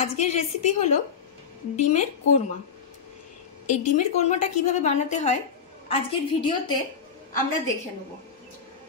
আজকের রেসিপি হলো ডিমের কোরমা। এই ডিমের কোরমাটা কিভাবে বানাতে হয় আজকের ভিডিওতে আমরা দেখে নেব।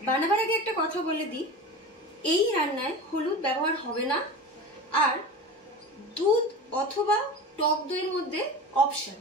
বানাবার আগে একটা কথা বলে দিই, এই রান্নায় হলুদ ব্যবহার হবে না, আর দুধ অথবা টক দইয়ের মধ্যে অপশন,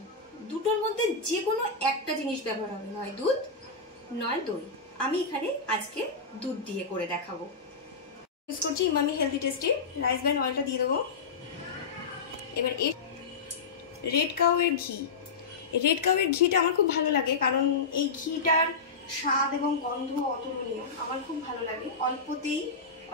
দুটোর মধ্যে যে কোনো একটা জিনিস ব্যবহার হবে, নয় দুধ নয় দই। আমি এখানে আজকে দুধ দিয়ে করে দেখাবো। ইউজ করছি Emami healthy tasty rice brand অয়েলটা দিয়ে দেবো। এবার রেড কাউয়ের ঘি, রেড কাউয়ের ঘিটা আমার খুব ভালো লাগে, কারণ এই ঘিটার স্বাদ এবং গন্ধ অতুলনীয়, আমার খুব ভালো লাগে। অল্পতেই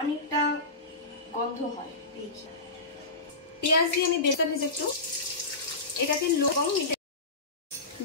অনেকটা গন্ধ হয় এই ঘি। পেঁয়াজ দিয়ে আমি বেরেস্তা ভেজে একটু এটাকে লবঙ্গ,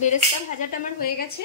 বেরেস্তা ভাজাটা আমার হয়ে গেছে,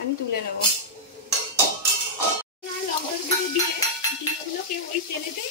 আমি তুলে নেব। লঙ্কা গুঁড়ো দিয়ে ডিমগুলোকে ওই তেলেতে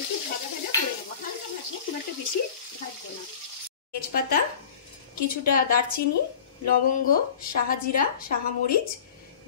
একটু ভাজা ভাজা করে নেবো, হালকা ভাজবো, খুব একটা বেশি ভাজবো না। তেজপাতা, কিছুটা দারচিনি, লবঙ্গ, শাহজিরা, শাহামরিচ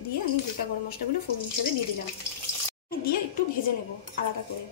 দিয়ে আমি গোটা গরম মশলাগুলো ফোড়ন হিসেবে দিয়ে দিলাম, দিয়ে একটু ভেজে নেব আলাদা করে।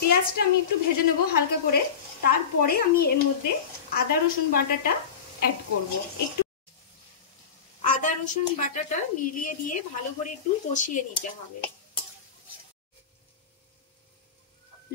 পেঁয়াজটা আমি একটু ভেজে নেব হালকা করে, তারপরে আমি এর মধ্যে আদা রসুন বাটাটা অ্যাড করব। একটু আদা রসুন বাটাটা মিলিয়ে দিয়ে ভালো করে একটু কষিয়ে নিতে হবে।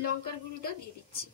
লঙ্কার গুঁড়োটা দিয়ে দিচ্ছি,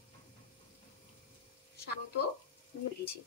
স্বাদ দিয়েছি,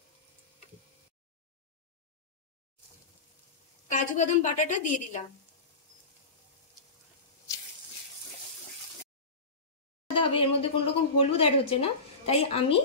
কাজু বাদাম বাটাটা দিয়ে দিলাম। এর মধ্যে কোন রকম হলুদ অ্যাড হচ্ছে না, তাই আমি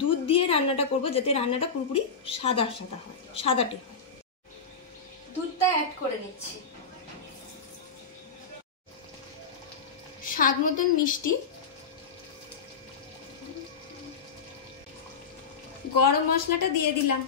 দুধ দিয়ে রান্নাটা করব, যাতে রান্নাটা পুরোপুরি সাদা সাদা হয়, সাদাটে হয়। দুধটা অ্যাড করে নিচ্ছি, স্বাদ মতন মিষ্টি, গরম মশলাটা দিয়ে দিলাম,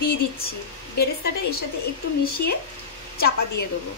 দিয়ে দিচ্ছি বেরেস্তাটা এর সাথে একটু মিশিয়ে চাপা দিয়ে দেবো।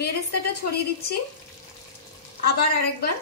বেরেস্তাটা ছড়িয়ে দিচ্ছি, আবার আরেকবার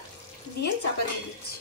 দিয়ে চাপা দিয়ে দিচ্ছি।